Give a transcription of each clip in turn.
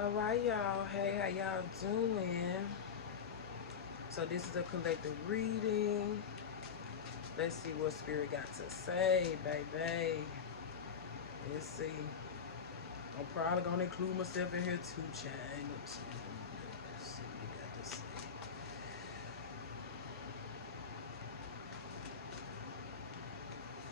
All right, y'all. Hey, how y'all doing? So this is a collective reading. Let's see what Spirit got to say, baby. Let's see. I'm probably gonna include myself in here too, child. Let's see what you got to say.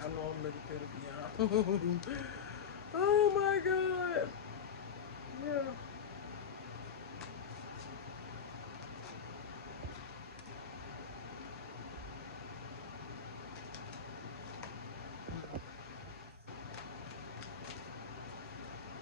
I know I'm looking better for y'all. Oh my god. Yeah.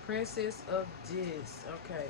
Princess of Dis. Okay.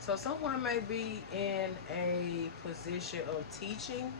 So someone may be in a position of teaching,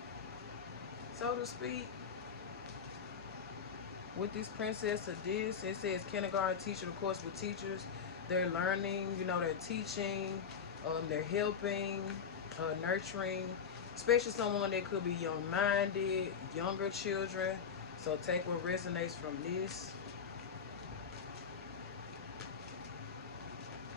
so to speak. With this Princess of Dis, it says kindergarten teacher, of course, with teachers, they're learning, they're teaching, they're helping, nurturing, especially someone that could be young-minded, younger children. So take what resonates from this.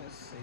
Let's see.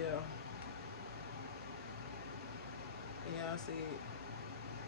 Yeah. Yeah, I see it.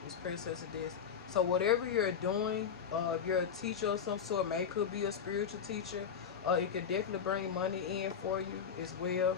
This Princess of Dis. So whatever you're doing, if you're a teacher of some sort, maybe it could be a spiritual teacher. It could definitely bring money in for you as well.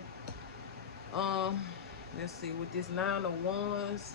Um, let's see, with this Nine of Wands,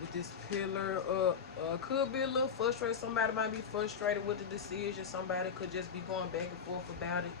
with this pillar, could be a little frustrated. Somebody might be frustrated with the decision. Somebody could just be going back and forth about it.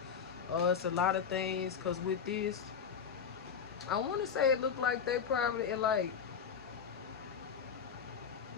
It's a lot of things, because with this, I want to say it looked like they probably in like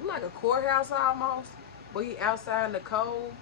a courthouse almost, but he outside in the cold.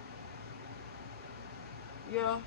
Yeah,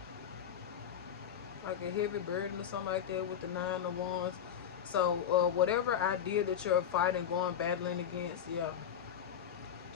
like a heavy burden or something like that with the Nine of Wands. So whatever idea that you're fighting, going, battling against, yeah,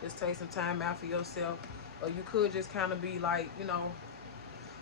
just take some time out for yourself. Or you could just kind of be like,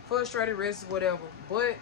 frustrated, restless, whatever. But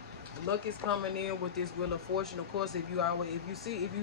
luck is coming in with this Wheel of Fortune. Of course, if you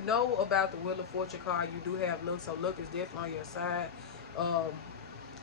know about the Wheel of Fortune card, you do have luck. So luck is definitely on your side. Um,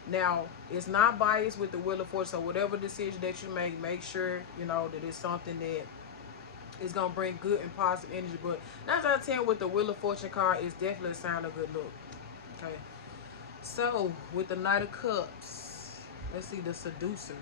Now, it's not biased with the Wheel of Fortune. So whatever decision that you make sure, that it's something that is going to bring good and positive energy. But 9 out of 10 with the Wheel of Fortune card is definitely a sign of good luck. Okay. So, with the Knight of Cups, let's see the Seducer.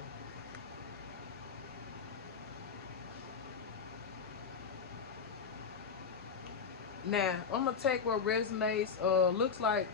Now, I'm going to take what resonates. Looks like,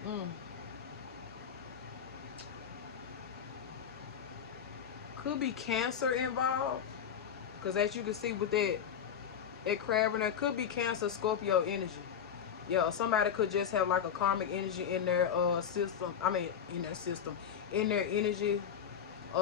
could be Cancer involved. Because as you can see with that crab in there, could be Cancer, Scorpio energy. Yeah, somebody could just have like a karmic energy in their system. I mean, in their system, in their energy.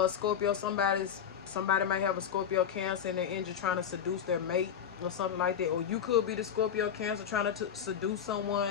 Scorpio, somebody might have a Scorpio Cancer in their energy trying to seduce their mate or something like that. Or you could be the Scorpio Cancer trying to seduce someone.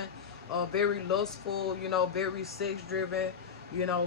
Very lustful, very sex driven,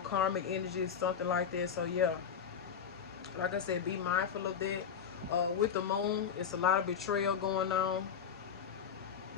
karmic energy, something like that. So yeah, like I said, be mindful of that. With the moon, it's a lot of betrayal going on.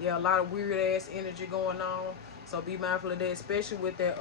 Yeah, a lot of weird ass energy going on. So be mindful of that, especially with that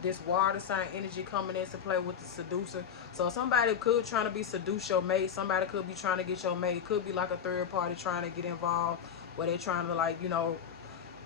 this water sign energy coming into play with the seducer. So somebody could trying to be seduce your mate. Somebody could be trying to get your mate. It could be like a third party trying to get involved, where they're trying to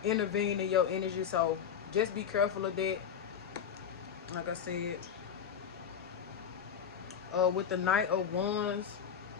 intervene in your energy. So just be careful of that. Like I said, with the Knight of Wands,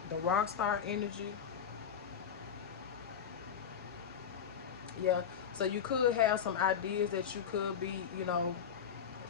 the rock star energy. Yeah. So you could have some ideas that you could be,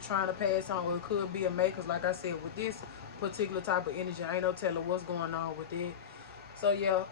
trying to pass on, or it could be a mate. Cause like I said, with this particular type of energy, I ain't no telling what's going on with it. So yeah,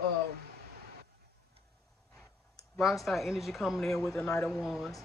rockstar energy coming in with the Knight of Wands.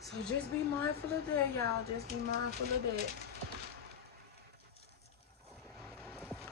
So just be mindful of that, y'all. Just be mindful of that.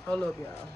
Hold up, y'all.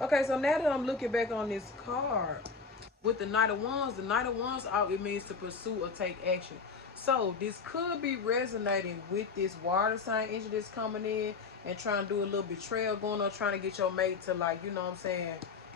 Okay, so now that I'm looking back on this card with the Knight of Wands, all it means to pursue or take action. So this could be resonating with this water sign energy that's coming in and trying to do a little betrayal going on, trying to get your mate to, like, you know what I'm saying,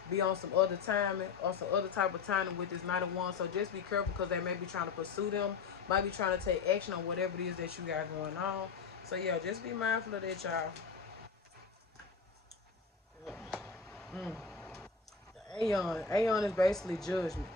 be on some other timing or some other type of timing with this Knight of Wands. So just be careful because they may be trying to pursue them, might be trying to take action on whatever it is that you got going on. So yeah, just be mindful of that, y'all. Mm. Aeon is basically judgment.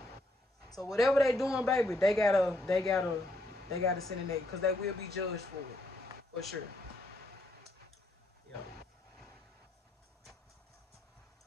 So whatever they doing, baby, they gotta send in there because they will be judged for it, for sure. Yeah.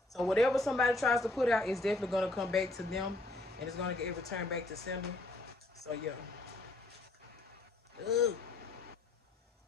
So whatever somebody tries to put out is definitely gonna come back to them, and it's gonna get returned back to sender. So yeah. Ugh.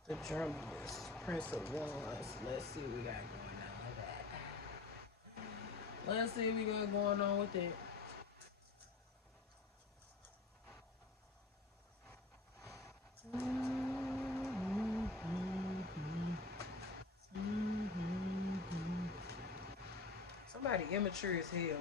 The journalist, Prince of Wands. Let's see what we got going on with that. Let's see what we got going on with that. Somebody immature as hell.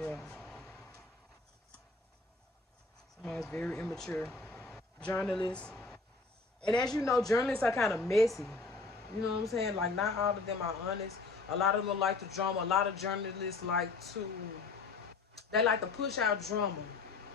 Yeah. Somebody's very immature. Journalists. And as you know, journalists are kind of messy. You know what I'm saying? Like, not all of them are honest. A lot of them like the drama. A lot of journalists like to, they like to push out drama.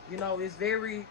You know, it's very,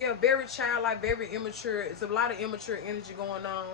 yeah, very childlike, very immature. It's a lot of immature energy going on.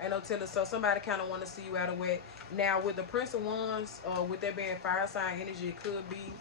Ain't no telling. So somebody kind of want to see you out of whack. Now with the Prince of Wands, with that being fire sign energy, it could be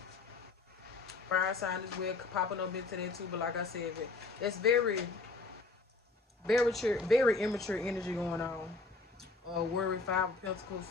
fire sign as well popping up into that too. But like I said, it's very, very immature energy going on. Worry, Five of Pentacles.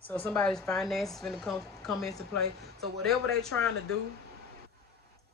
So somebody's finances finna come into play. So whatever they trying to do,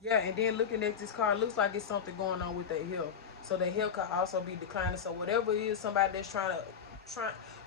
yeah. And then looking at this card, looks like it's something going on with their health. So their health could also be declining. So whatever it is, somebody that's try,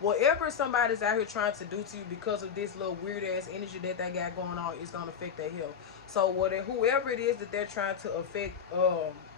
whatever somebody's out here trying to do to you because of this little weird ass energy that they got going on, is gonna affect their health. So whoever it is that they're trying to affect,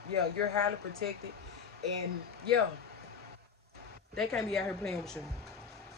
yeah, you're highly protected, and yeah, they can't be out here playing with you.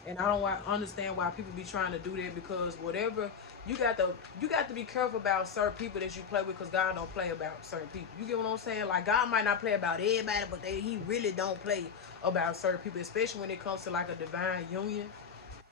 And I don't understand why people be trying to do that, because whatever you got to be careful about certain people that you play with, because God don't play about certain people. You get what I'm saying? Like, God might not play about everybody, but he really don't play about certain people, especially when it comes to like a divine union.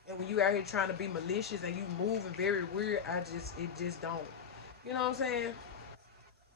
And when you out here trying to be malicious and you moving very weird, it just don't. You know what I'm saying?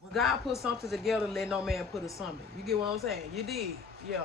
When God put something together, let no man put asunder. You get what I'm saying? You did, yeah.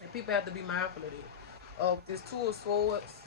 And people have to be mindful of that. Of this Two of Swords.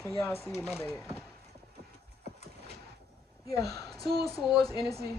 Can y'all see it? My bad. Yeah, Two of Swords energy.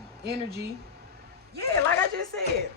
Yeah, like I just said,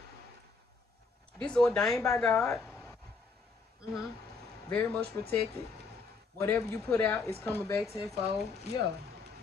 this is ordained by God. Mm-hmm. Very much protected. Whatever you put out is coming back tenfold. Yeah,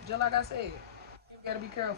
just like I said, you gotta be careful.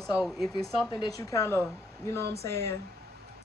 So if it's something that you kind of, you know what I'm saying?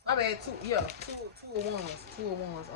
My bad. Two of Wands. Two of Wands.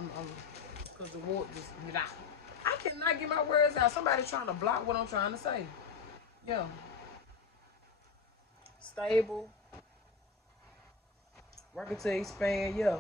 Cause the war just, nah. I cannot get my words out. Somebody trying to block what I'm trying to say. Yeah. Stable, working to expand, yeah.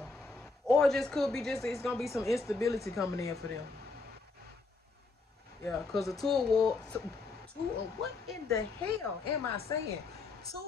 Or just could be just it's gonna be some instability coming in for them. Yeah, cause the two of what in the hell am I saying? Two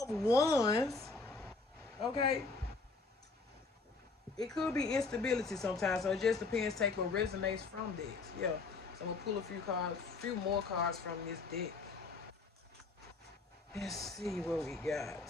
of Wands. Okay, it could be instability sometimes, so it just depends. Take what resonates from this. Yeah. So I'm gonna pull a few more cards from this deck. Let's see what we got.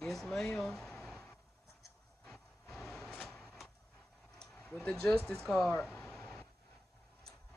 Yes, ma'am. With the Justice card,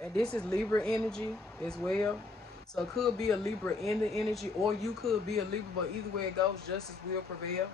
and this is Libra energy as well. So it could be a Libra in the energy, or you could be a Libra, but either way it goes, justice will prevail.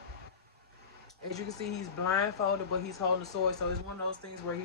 As you can see, he's blindfolded, but he's holding the sword. So it's one of those things where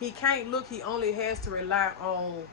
he can't look. He only has to rely on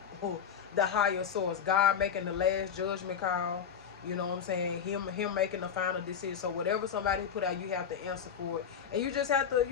the higher source, God making the last judgment call. You know what I'm saying? Him making the final decision. So whatever somebody put out, you have to answer for it, and you just have to,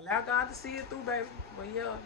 Allow God to see it through, baby. But yeah,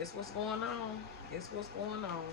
it's what's going on. It's what's going on.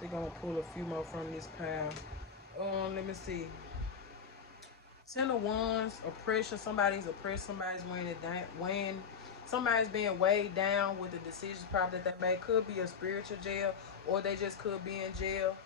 They're gonna pull a few more from this pile. Let me see. Ten of Wands, oppression. Somebody's oppressed. Somebody's weighing it down. Weighing. Somebody's being weighed down with the decisions probably that they made. Could be a spiritual jail, or they just could be in jail.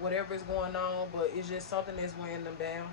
Whatever is going on, but it's just something that's weighing them down.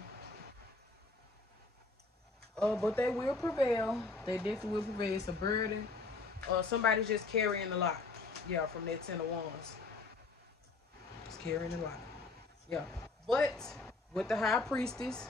But they will prevail. They definitely will prevail. It's a burden. Somebody's just carrying a lot. Yeah, from that Ten of Wands. It's carrying a lot. Yeah. But with the High Priestess,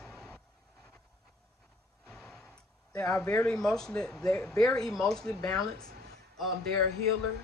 they are they're very emotionally balanced. They're a healer.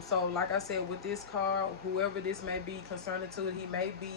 So like I said, with this card, whoever this may be concerning to, he may be,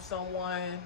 someone.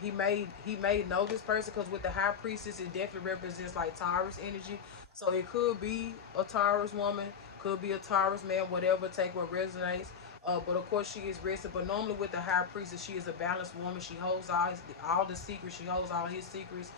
He may know this person because with the High Priestess, it definitely represents like Taurus energy. So it could be a Taurus woman, could be a Taurus man, whatever. Take what resonates. But of course, she is rested. But normally with the High Priestess, she is a balanced woman. She holds all the secrets. She holds all his secrets.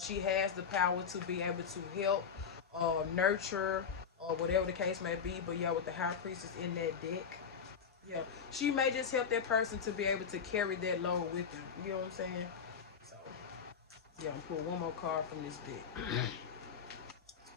She has the power to be able to help, nurture, or whatever the case may be. But yeah, with the High Priestess in that deck, yeah, she may just help that person to be able to carry that load with them. You know what I'm saying? So yeah, I'm pull one more card from this deck.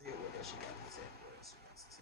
Still, what else she got to say? What else she got to say?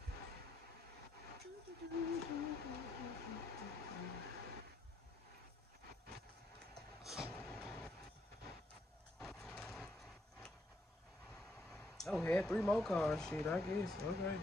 Oh, had three more cards. Shit, I guess. Okay.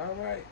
All right.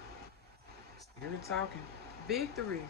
Spirit talking. Victory.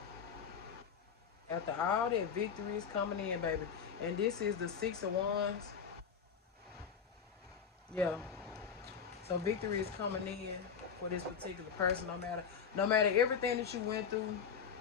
After all that, victory is coming in, baby. And this is the Six of Wands. Yeah. So victory is coming in for this particular person. No matter everything that you went through,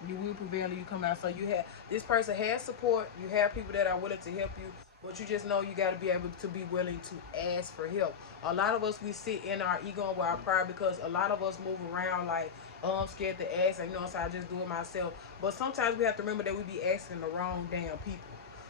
you will prevail and you come out. So you have this person has support. You have people that are willing to help you, but you just know you got to be able to be willing to ask for help. A lot of us, we sit in our ego and our pride because a lot of us move around like, oh, I'm scared to ask. So I just do it myself. But sometimes we have to remember that we be asking the wrong damn people.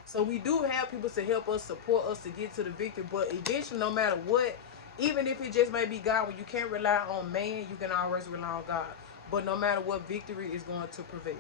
So we do have people to help us, support us to get to the victory. But eventually, no matter what, even if it just may be God, when you can't rely on man, you can always rely on God. But no matter what, victory is going to prevail.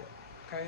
Okay?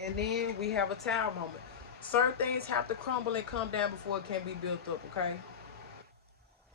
And then we have a tower moment. Certain things have to crumble and come down before it can be built up. Okay?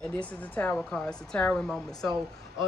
And this is the tower card. It's a tower moment. So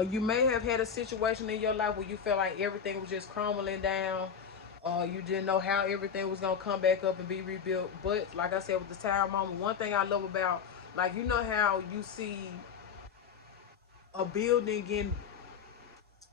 you may have had a situation in your life where you felt like everything was just crumbling down. You didn't know how everything was gonna come back up and be rebuilt. But like I said, with the tower moment, one thing I love about, like, how you see a building in,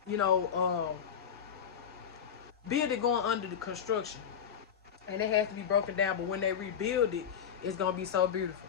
you know, building going under the construction, and it has to be broken down. But when they rebuild it, it's gonna be so beautiful.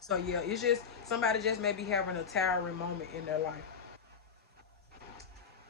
So yeah, it's just somebody just maybe having a towering moment in their life.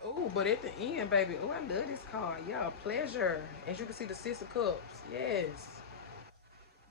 Oh, but at the end, baby, oh, I love this card. Yeah, pleasure. As you can see, the Six of Cups. Yes.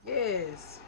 Yes.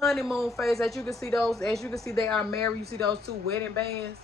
Honeymoon phase. As you can see, they are married. You see those two wedding bands?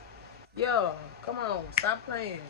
Yeah. Come on. Stop playing.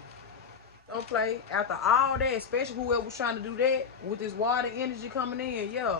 Don't play. After all that, especially whoever was trying to do that with this water energy coming in, yeah.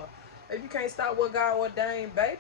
If you can't stop what God ordained, baby.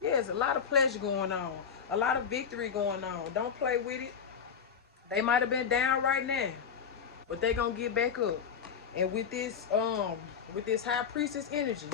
Yeah, there's a lot of pleasure going on. A lot of victory going on. Don't play with it. They might have been down right now, but they gonna get back up. And with this high priestess energy,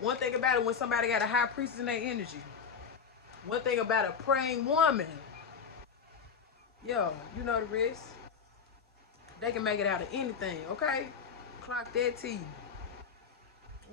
one thing about it, when somebody got a high priestess in their energy, one thing about a praying woman, yo, you know the rest. They can make it out of anything, okay? Clock that T.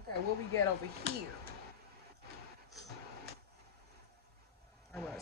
Okay, what we got over here? All right,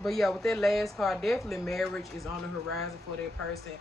but yeah, with that last card, definitely marriage is on the horizon for that person.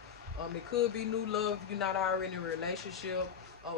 It could be new love if you're not already in a relationship.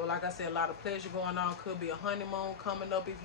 Like I said, a lot of pleasure going on. Could be a honeymoon coming up if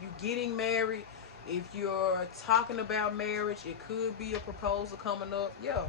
you getting married. If you're talking about marriage, it could be a proposal coming up. Yeah,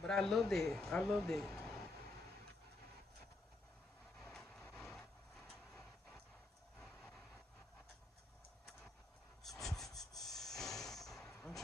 but I love that. I love that.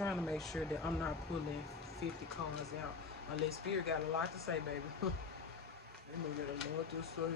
trying to make sure that I'm not pulling 50 cards out. Unless Spirit got a lot to say, baby. They know got a lot to say.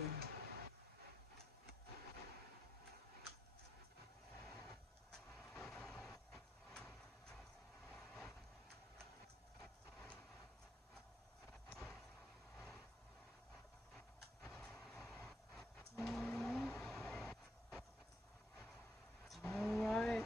Alright,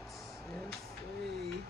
let's see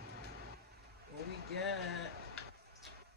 what we got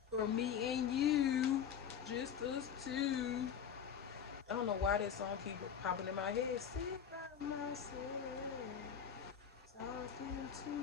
for me and you. Just us two. I don't know why that song keep popping in my head. Sit by myself, talking to the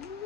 moon,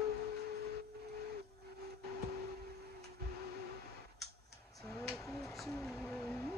talking to the moon.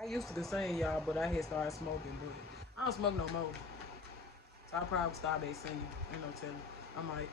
I used to sing, y'all, but I had started smoking. But I don't smoke no more. So I probably start back singing. Ain't no telling. I might.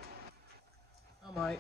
I might.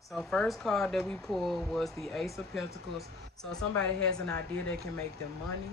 So first card that we pulled was the Ace of Pentacles. So somebody has an idea that can make them money.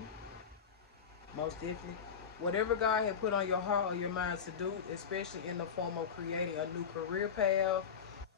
Most definitely. Whatever God had put on your heart or your mind to do, especially in the form of creating a new career path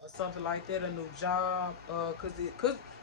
or something like that, a new job. Cause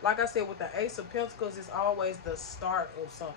like I said, with the Ace of Pentacles, it's always the start of something.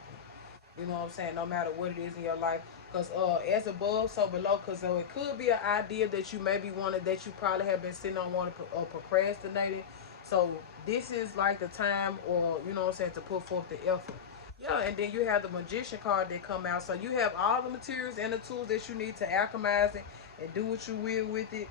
You know what I'm saying? No matter what it is in your life. Because as above, so below. Because it could be an idea that you maybe wanted, that you probably have been sitting on wanting procrastinating. So this is like the time, or you know what I'm saying, to put forth the effort. Yeah, and then you have the Magician card that come out. So you have all the materials and the tools that you need to alchemize it and do what you will with it,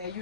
and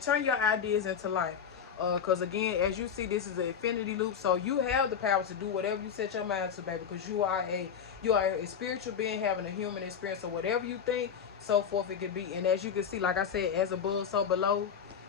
turn your ideas into life. Because again, as you see, this is an infinity loop, so you have the power to do whatever you set your mind to, baby. Because you are a spiritual being having a human experience. So whatever you think, so forth it can be. And as you can see, like I said, as above, so below.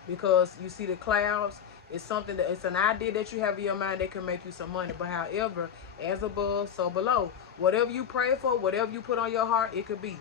Because you see the clouds, it's an idea that you have in your mind that can make you some money. But however, as above, so below. Whatever you pray for, whatever you put on your heart, it could be.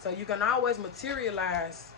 So you can always materialize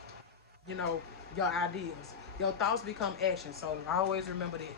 you know, your ideas. Your thoughts become action. So I always remember that.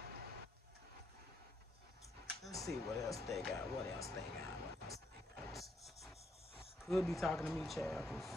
Let's see what else they got. What else they got? What else they got? Could be talking to me, child. 'Cause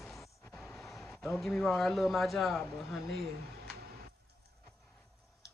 don't get me wrong, I love my job, but honey.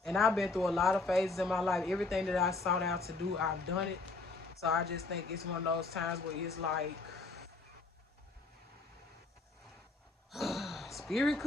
And I've been through a lot of phases in my life. Everything that I sought out to do, I've done it. So I just think it's one of those times where it's like spirit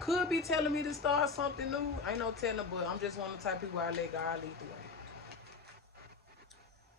could be telling me to start something new. Ain't no telling, but I'm just one of the type of people I let God lead the way.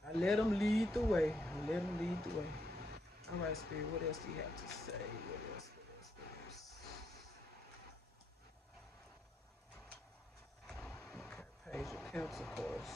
I let him lead the way. I let him lead the way. All right, Spirit, what else do you have to say? What else? What else? What else? Okay, Page of Pentacles.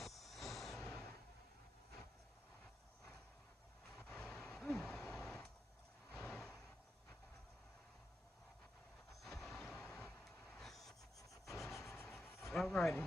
All righty.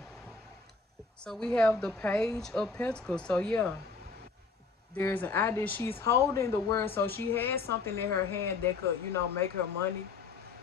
So we have the Page of Pentacles. So yeah, there's an idea. She's holding the word, so she has something in her hand that could, make her money.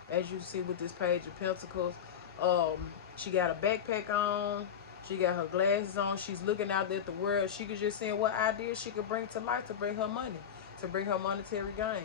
As you see with this Page of Pentacles, um, she got a backpack on. She got her glasses on. She's looking out at the world. She could just see what ideas she could bring to life to bring her money, to bring her monetary gain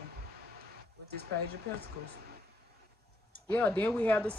with this Page of Pentacles. Yeah, then we have the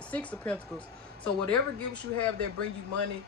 Six of Pentacles. So whatever gifts you have that bring you money,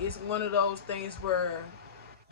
it's one of those things where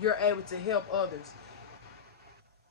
you're able to help others.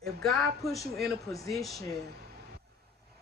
If God puts you in a position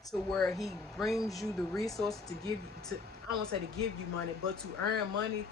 to where he brings you the resources to give you to I don't want to say to give you money, but to earn money,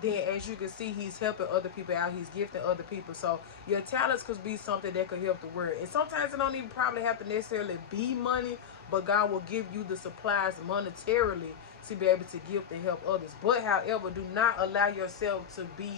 then as you can see, he's helping other people out. He's gifting other people. So your talents could be something that could help the world. And sometimes it don't even probably have to necessarily be money, but God will give you the supplies monetarily to be able to gift and help others. But however, do not allow yourself to be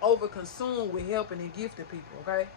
over consumed with helping and gifting people. Okay.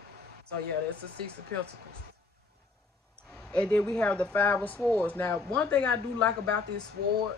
So yeah, that's the Six of Pentacles. And then we have the Five of Swords. Now, one thing I do like about this sword,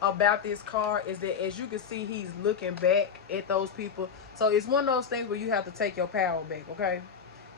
about this card is that as you can see, he's looking back at those people. So it's one of those things where you have to take your power back, okay?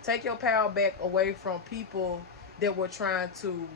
Take your power back away from people that were trying to,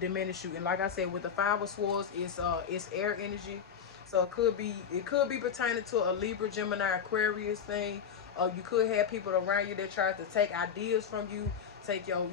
diminish you. And like I said, with the Five of Swords, it's air energy. So it could be pertaining to a Libra, Gemini, Aquarius thing. You could have people around you that try to take ideas from you, take your,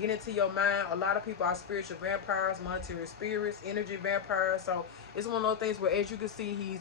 get into your mind. A lot of people are spiritual vampires, monetary spirits, energy vampires. So it's one of those things where, as you can see, he's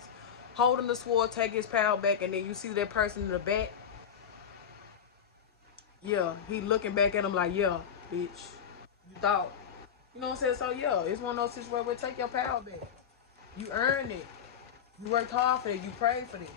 holding the sword, take his power back, and then you see that person in the back. Yeah, he looking back at him like, yeah, bitch, you thought. You know what I'm saying? So yeah, it's one of those situations where take your power back. You earned it. You worked hard for it. You prayed for it.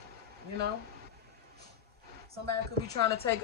You know. Somebody could be trying to take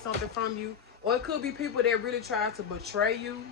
something from you, or it could be people that really try to betray you.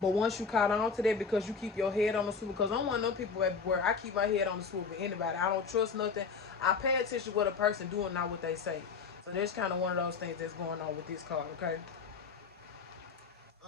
But once you caught on to that, because you keep your head on the swivel, because I'm one of them people where I keep my head on the swivel with anybody. I don't trust nothing. I pay attention to what a person doing, not what they say. So there's kind of one of those things that's going on with this card. Okay.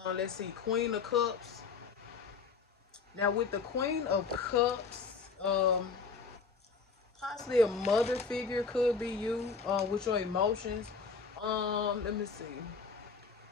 Let's see, Queen of Cups. Now with the Queen of Cups, possibly a mother figure could be you, with your emotions. Let me see.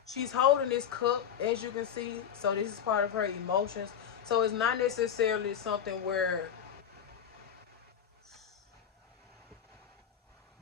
She's holding this cup, as you can see. So this is part of her emotions. So it's not necessarily something where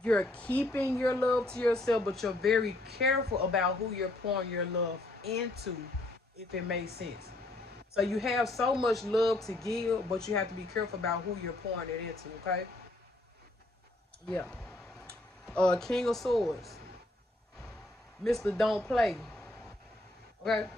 you're keeping your love to yourself, but you're very careful about who you're pouring your love into, if it makes sense. So you have so much love to give, but you have to be careful about who you're pouring it into, okay? Yeah. King of Swords. Mr. Don't Play. Okay?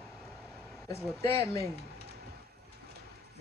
That's what that means.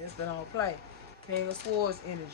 Mr. Don't Play. King of Swords energy.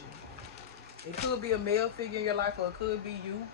It could be a male figure in your life, or it could be you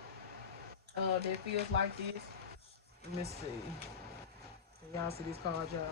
that feels like this. Let me see. Can y'all see this card, y'all?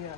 Yeah.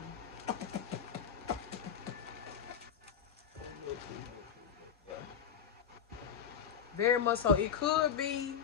Very much so. It could be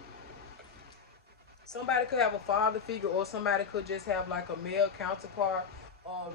somebody could have a father figure, or somebody could just have like a male counterpart.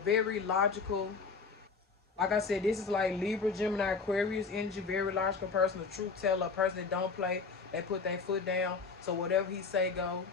Very logical. Like I said, this is like Libra, Gemini, Aquarius energy. Very logical person, a truth teller, a person that don't play. They put their foot down. So whatever he say, go.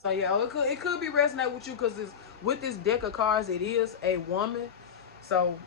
So yeah, it could be resonate with you, because with this deck of cards, it is a woman. So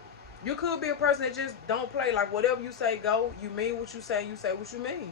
you could be a person that just don't play. Like whatever you say, go. You mean what you say. You say what you mean.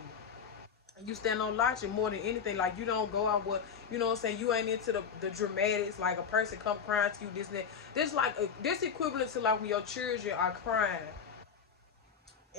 You stand on logic more than anything. Like you don't go out with, what I'm saying. You ain't into the dramatics. Like a person come crying to you, this and that. This like this equivalent to like when your children are crying,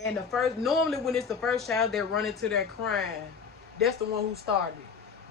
and the first, normally when it's the first child that run into their crying, that's the one who started.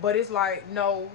But it's like, no,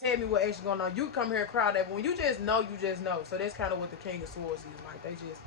tell me what actually going on. You come here and cry that, but when you just know, you just know. So that's kind of what the King of Swords is like. They just,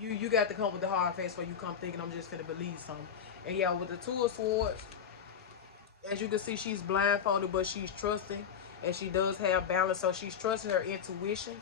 you got to come with the hard face, where you come thinking I'm just gonna believe something. And yeah, with the Two of Swords, as you can see, she's blindfolded, but she's trusting, and she does have balance. So she's trusting her intuition.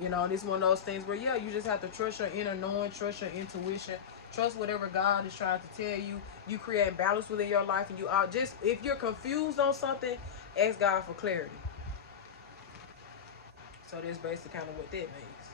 This one of those things where, yeah, you just have to trust your inner knowing, trust your intuition, trust whatever God is trying to tell you. You create balance within your life, and you are just, if you're confused on something, ask God for clarity. So that's basically kind of what that means.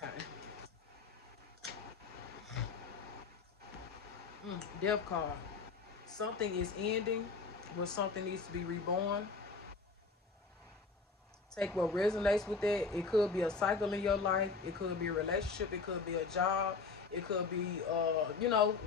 Okay. Death card. Something is ending, but something needs to be reborn. Take what resonates with that. It could be a cycle in your life. It could be a relationship. It could be a job. It could be,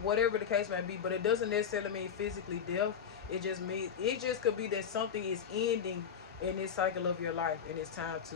whatever the case may be. But it doesn't necessarily mean physically death. It just could be that something is ending in this cycle of your life, and it's time to,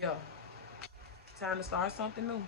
yeah, time to start something new.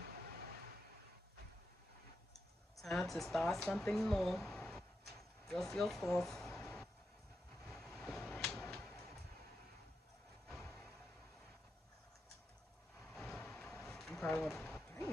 Time to start something new. Just yourself. You probably want. Damn.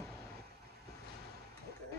Okay.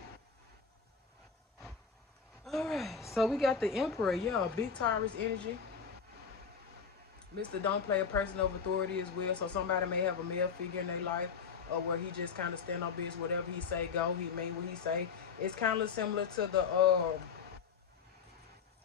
All right. So we got the Emperor. Yeah, big Taurus energy. Mr. Don't Play, a person of authority as well. So somebody may have a male figure in their life, or where he just kind of stand on business. Whatever he say, go. He mean what he say. It's kind of similar to the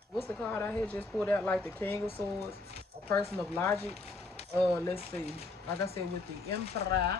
what's the card I had just pulled out, like the King of Swords, a person of logic. Let's see. Like I said, with the Emperor,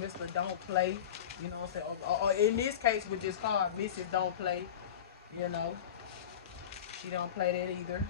Mr. Don't Play. You know what I'm saying? Or in this case with this card, Mrs. Don't Play. You know, she don't play that either.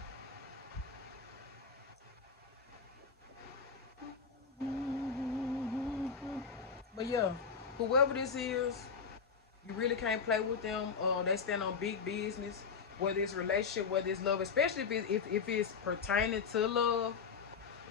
yeah, whoever this is, you really can't play with them. They stand on big business, whether it's relationship, whether it's love, especially if it's pertaining to love.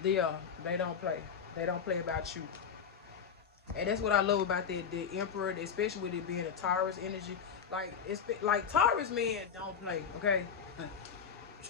They don't play. They don't play about you. And that's what I love about the Emperor, especially with it being a Taurus energy. Like it's like Taurus men don't play. Okay,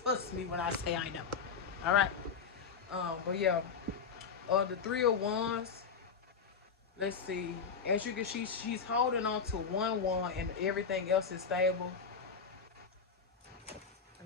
trust me when I say I know. All right. But yeah, the Three of Wands. Let's see. As you can see, she's holding on to one wand, and everything else is stable.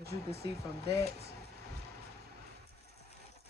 As you can see from that.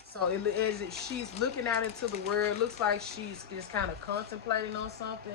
So as she's looking out into the world, it looks like she's just kind of contemplating on something.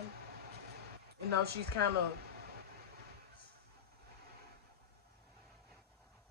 You know, she's kind of.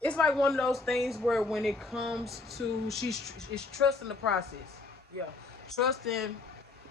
It's like one of those things where when it comes to she's trusting the process. Yeah, trusting,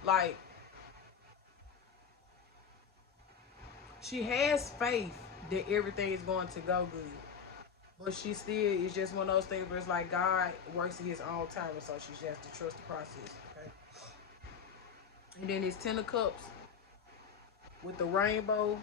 like she has faith that everything is going to go good. But she still is just one of those things where it's like God works in his own time, so she just has to trust the process. Okay. And then it's Ten of Cups with the rainbow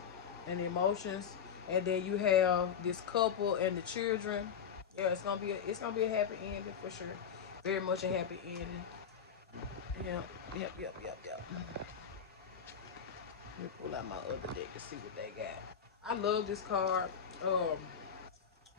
and the emotions. And then you have this couple and the children. Yeah, it's gonna be a happy ending for sure. Very much a happy ending. Yep. Let me pull out my other deck and see what they got. I love this card.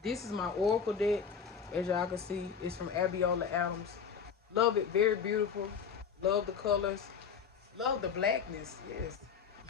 This is my Oracle deck. As y'all can see, it's from Abiola Adams. Love it. Very beautiful. Love the colors. Love the blackness. Yes.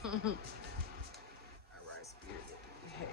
All right, Spirit. What do we have?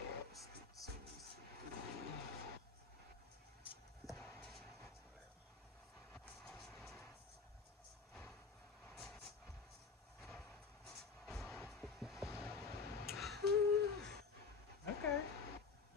Okay.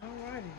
Alrighty.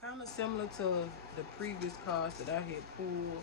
Kind of similar to the previous cards that I had pulled.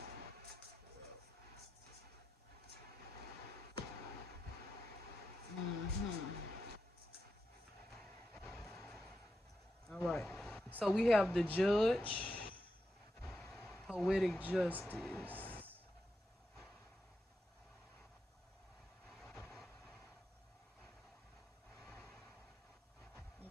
All right. So we have the Judge, Poetic Justice.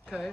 Okay.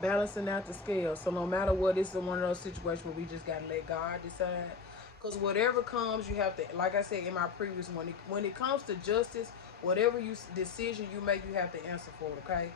Balancing out the scale. So no matter what, it's one of those situations where we just gotta let God decide. Cause whatever comes, you have to. Like I said in my previous one, when it comes to justice, whatever decision you make, you have to answer for it. Okay.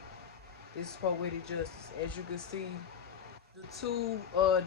This is poetic justice. As you can see, the two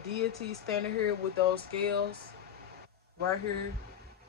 deities standing here with those scales right here,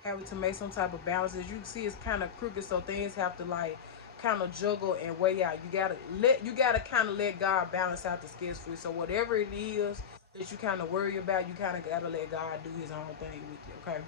having to make some type of balance. As you can see, it's kind of crooked, so things have to like kind of juggle and weigh out. You gotta kind of let God balance out the scales for you. So whatever it is that you kind of worry about, you kind of gotta let God do His own thing with you. Okay.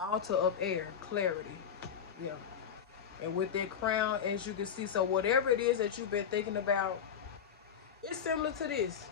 Altar of air, clarity. Yeah. And with that crown, as you can see, so whatever it is that you've been thinking about, it's similar to this.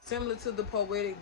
Similar to the poetic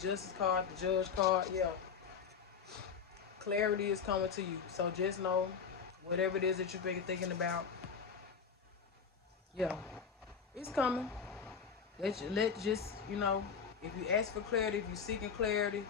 justice card, the judge card. Yeah. Clarity is coming to you. So just know, whatever it is that you've been thinking about, yeah, it's coming. Let just, if you ask for clarity, if you're seeking clarity,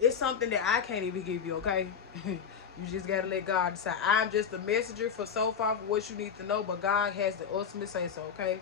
it's something that I can't even give you, okay? You just gotta let God decide. I'm just a messenger for so far for what you need to know, but God has the ultimate say so, okay?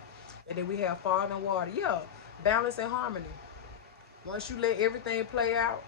And then we have fire and water. Yeah, balance and harmony. Once you let everything play out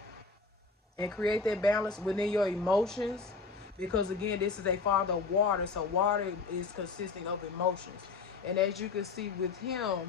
and create that balance within your emotions, because again, this is a father of water, so water is consisting of emotions. And as you can see with him,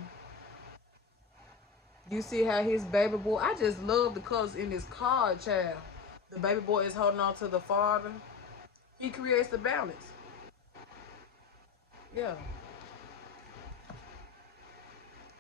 you see how his baby boy, I just love the colors in this card, child. The baby boy is holding on to the father. He creates the balance. Yeah.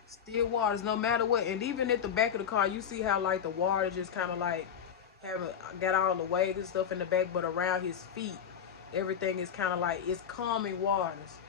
Still waters, no matter what. And even at the back of the car, you see how like the water just kind of like having got all the waves and stuff in the back, but around his feet, everything is kind of like it's calming waters.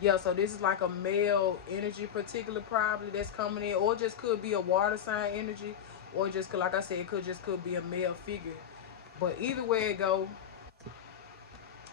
Yeah, so this is like a male energy, particular probably that's coming in, or just could be a water sign energy, or just like I said, it could be a male figure. But either way it go,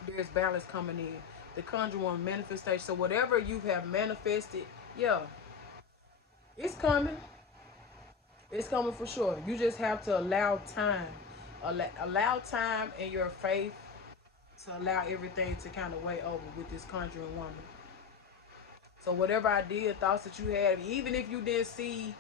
there's balance coming in. The conjure one manifestation. So whatever you have manifested, yeah, it's coming. It's coming for sure. You just have to allow time. Allow time and your faith to allow everything to kind of weigh over with this conjuring woman. So whatever idea, thoughts that you had, even if you didn't see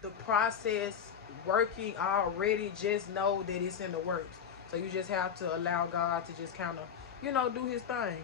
the process working already, just know that it's in the works. So you just have to allow God to just kind of, do his thing.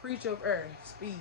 Creature of earth, speed.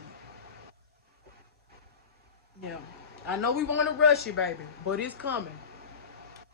Yeah. I know we want to rush it, baby, but it's coming.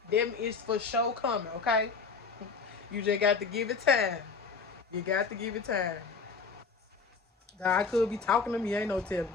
Them is for sure coming, okay? You just got to give it time. You got to give it time. God could be talking to me, ain't no telling.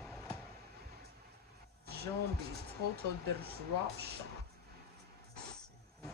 Zombie, total disruption.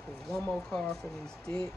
Pull one more card from his deck.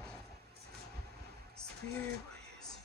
Spirit, what is it?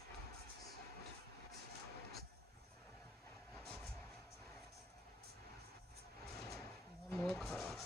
One more card.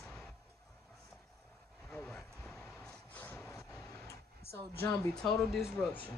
Alright. So, Jumbie, total disruption.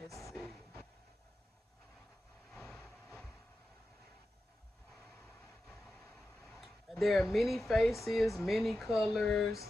Let's see. There are many faces, many colors.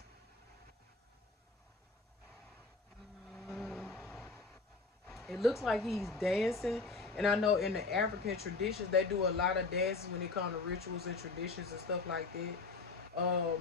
It looks like he's dancing. And I know in the African traditions, they do a lot of dances when it comes to rituals and traditions and stuff like that.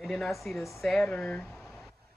And then I see the Saturn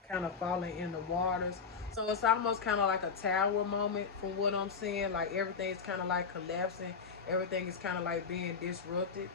kind of falling in the waters. So it's almost kind of like a tower moment from what I'm seeing. Like everything's kind of like collapsing. Everything is kind of like being disrupted.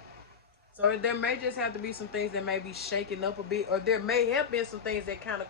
So there may just have to be some things that may be shaken up a bit, or there may have been some things that kind of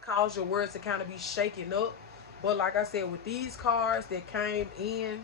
cause your words to kind of be shaken up. But like I said, with these cards that came in,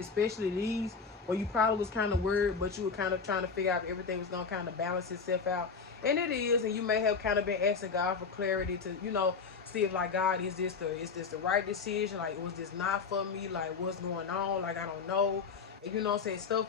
especially these, where you probably was kind of worried, but you were kind of trying to figure out if everything was gonna kind of balance itself out, and it is. And you may have kind of been asking God for clarity to, see if like God, is this the right decision? Like, was this not for me? Like, what's going on? Like, I don't know. And you know what I'm saying? Stuff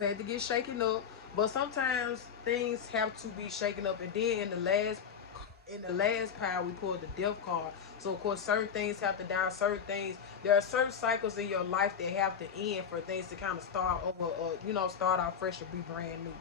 had to get shaken up, but sometimes things have to be shaken up. And then in the last pile we pulled the death card. So of course certain things have to die, certain things, there are certain cycles in your life that have to end for things to kind of start over, or start out fresh or be brand new.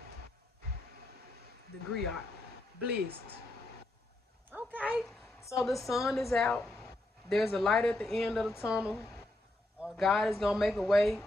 The griot, blessed. Okay, so the sun is out, there's a light at the end of the tunnel. God is gonna make a way.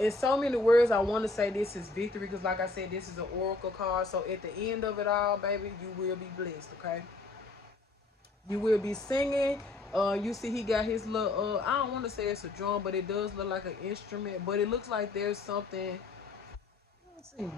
In so many words, I want to say this is victory, because like I said, this is an oracle card. So at the end of it all, baby, you will be blessed. Okay, you will be singing. You see, he got his little. I don't want to say it's a drum, but it does look like an instrument. But it looks like there's something. Let's see.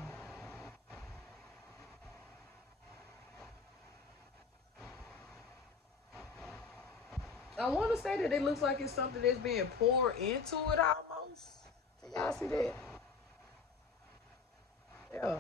I want to say that it looks like it's something that's being poured into it almost. Can y'all see that? Yeah.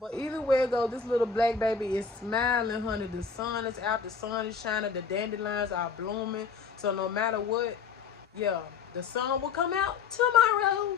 But either way it goes, this little black baby is smiling, honey. The sun is out, the sun is shining, the dandelions are blooming. So no matter what, yeah, the sun will come out tomorrow.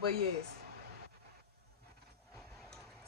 But yes,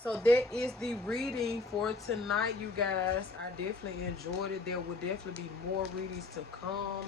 so that is the reading for tonight, you guys. I definitely enjoyed it. There will definitely be more readings to come.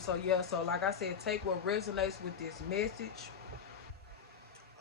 So yeah, so like I said, take what resonates with this message.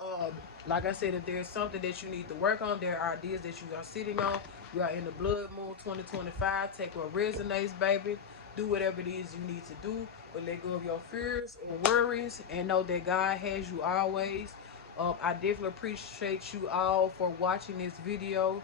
um, like I said, if there's something that you need to work on, there are ideas that you are sitting on. You are in the blood moon 2025. Take what resonates, baby. Do whatever it is you need to do, but let go of your fears or worries, and know that God has you always. I definitely appreciate you all for watching this video.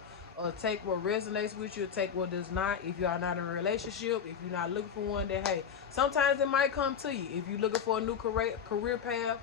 Take what resonates with you, take what does not. If you are not in a relationship, if you're not looking for one, then hey, sometimes it might come to you. If you're looking for a new career path,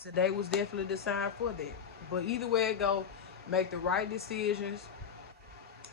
today was definitely the sign for that. But either way it go, make the right decisions,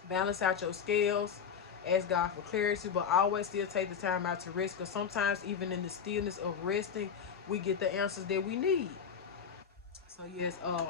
balance out your scales, ask God for clarity, but always still take the time out to rest. Because sometimes, even in the stillness of resting, we get the answers that we need. So yes, I'm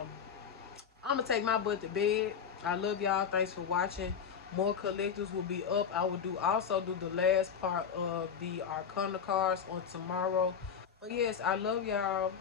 gonna take my butt to bed. I love y'all. Thanks for watching. More collectors will be up. I will also do the last part of the Arcana cards on tomorrow. But yes, I love y'all.